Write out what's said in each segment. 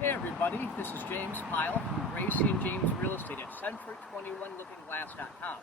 Hey everybody, this is James Pyle from Gracie and James Real Estate at Century21LookingGlass.com.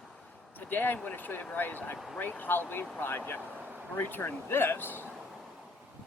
Today I'm going to show you guys a great Halloween project where we turn this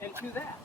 into that.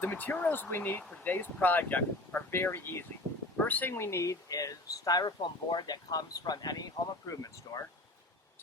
The materials we need for today's project are very easy. First thing we need is styrofoam board that comes from any home improvement store,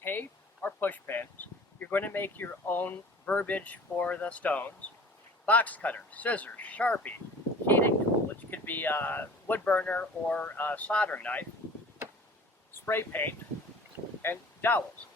tape or push pins. You're going to make your own verbiage for the stones, box cutter, scissors, Sharpie, heating tool, which could be a wood burner or a soldering knife, spray paint, and dowels.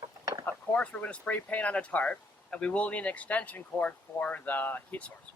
Of course, we're going to spray paint on a tarp, and we will need an extension cord for the heat source.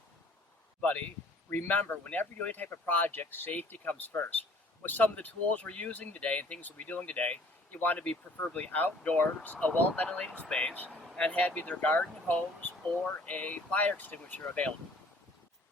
Buddy, remember, whenever you do any type of project, safety comes first. With some of the tools we're using today and things we'll be doing today, you want to be preferably outdoors, a well-ventilated space, and have either garden hose or a fire extinguisher available.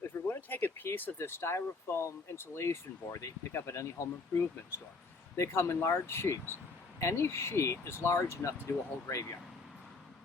If we're going to take a piece of this styrofoam insulation board that you pick up at any home improvement store, they come in large sheets. Any sheet is large enough to do a whole graveyard.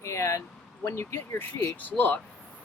And when you get your sheets, look,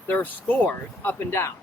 they're scored up and down.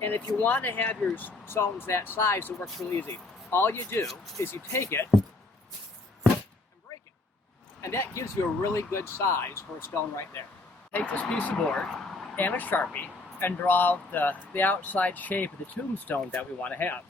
And if you want to have your stones that size, it works really easy. All you do is you take it and break it. And that gives you a really good size for a stone right there. Take this piece of board and a Sharpie and draw out the outside shape of the tombstone that we want to have.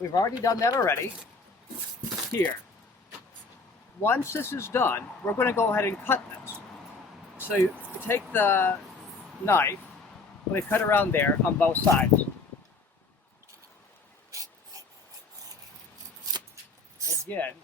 We've already done that already. Here. Once this is done, we're going to go ahead and cut this. So you take the knife, and we cut around there on both sides. Again,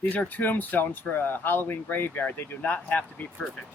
these are tombstones for a Halloween graveyard. They do not have to be perfect.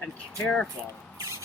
And careful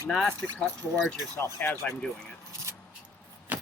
not to cut towards yourself as I'm doing it.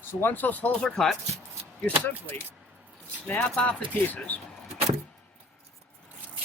So once those holes are cut, you simply snap off the pieces,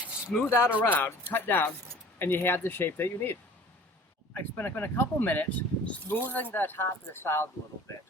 smooth out around, cut down, and you have the shape that you need. I spent a couple minutes smoothing the top of the solid a little bit.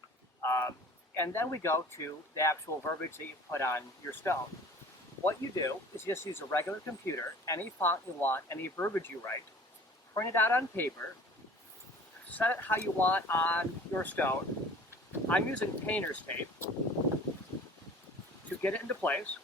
And then we go to the actual verbiage that you put on your stone. What you do is just use a regular computer, any font you want, any verbiage you write, print it out on paper, set it how you want on your stone. I'm using painter's tape to get it into place.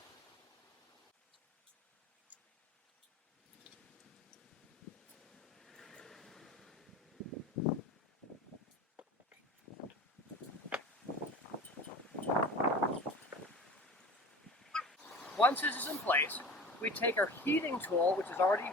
Once this is in place, we take our heating tool, which is already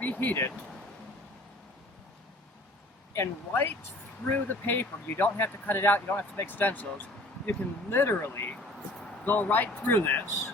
preheated, and right through the paper. You don't have to cut it out, you don't have to make stencils. You can literally go right through this.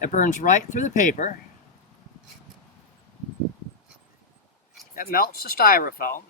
It burns right through the paper. It melts the styrofoam.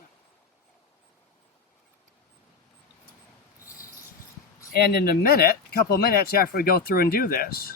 And in a couple minutes after we go through and do this,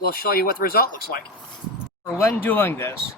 we'll show you what the result looks like. When doing this,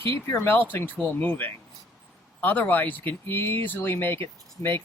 keep your melting tool moving. Otherwise, you can easily make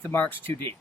the marks too deep.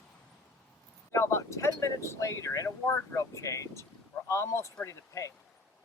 Now, about 10 minutes later, in a wardrobe change, we're almost ready to paint.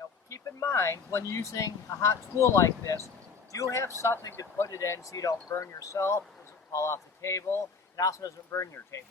Now, keep in mind, when using a hot tool like this, do have something to put it in so you don't burn yourself, it doesn't fall off the table, it also doesn't burn your table.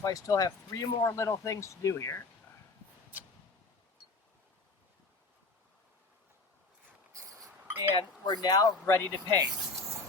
So I still have 3 more little things to do here. And we're now ready to paint.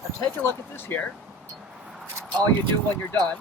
Now take a look at this here. All you do when you're done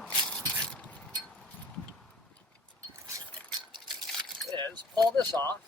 is pull this off.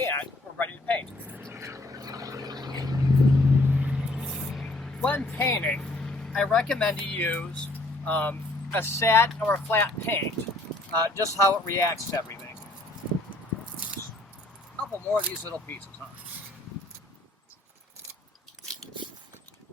And we're ready to paint. When painting, I recommend you use a satin or a flat paint, just how it reacts to everything. A couple more of these little pieces, huh?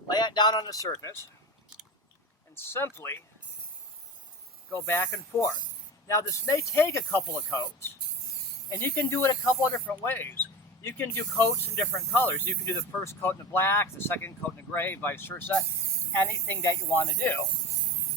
Lay it down on the surface and simply go back and forth. Now this may take a couple of coats, And you can do it a couple of different ways. You can do coats in different colors. You can do the first coat in the black, the second coat in the gray, vice versa. Anything that you want to do.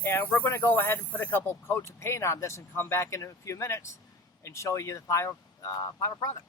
And we're going to go ahead and put a couple of coats of paint on this and come back in a few minutes and show you the final product.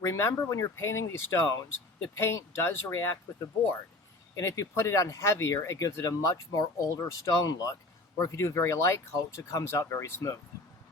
Remember, when you're painting these stones, the paint does react with the board. And if you put it on heavier, it gives it a much more older stone look. Or if you do very light coats, it comes out very smooth.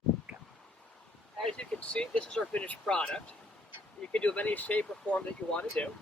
As you can see, this is our finished product. You can do any shape or form that you want to do.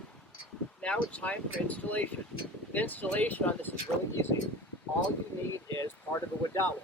Now it's time for installation. The installation on this is really easy. All you need is part of a wood dowel.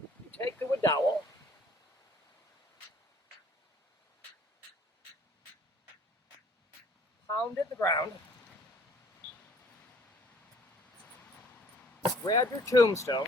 You take the wood dowel, pound it in the ground, grab your tombstone,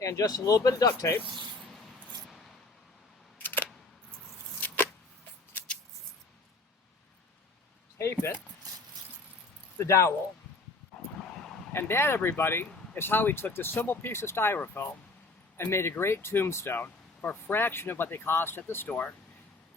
and just a little bit of duct tape. Tape it, the dowel, and that, everybody, is how we took this simple piece of styrofoam and made a great tombstone for a fraction of what they cost at the store.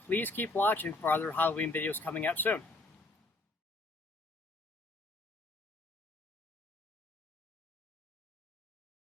Please keep watching for other Halloween videos coming out soon.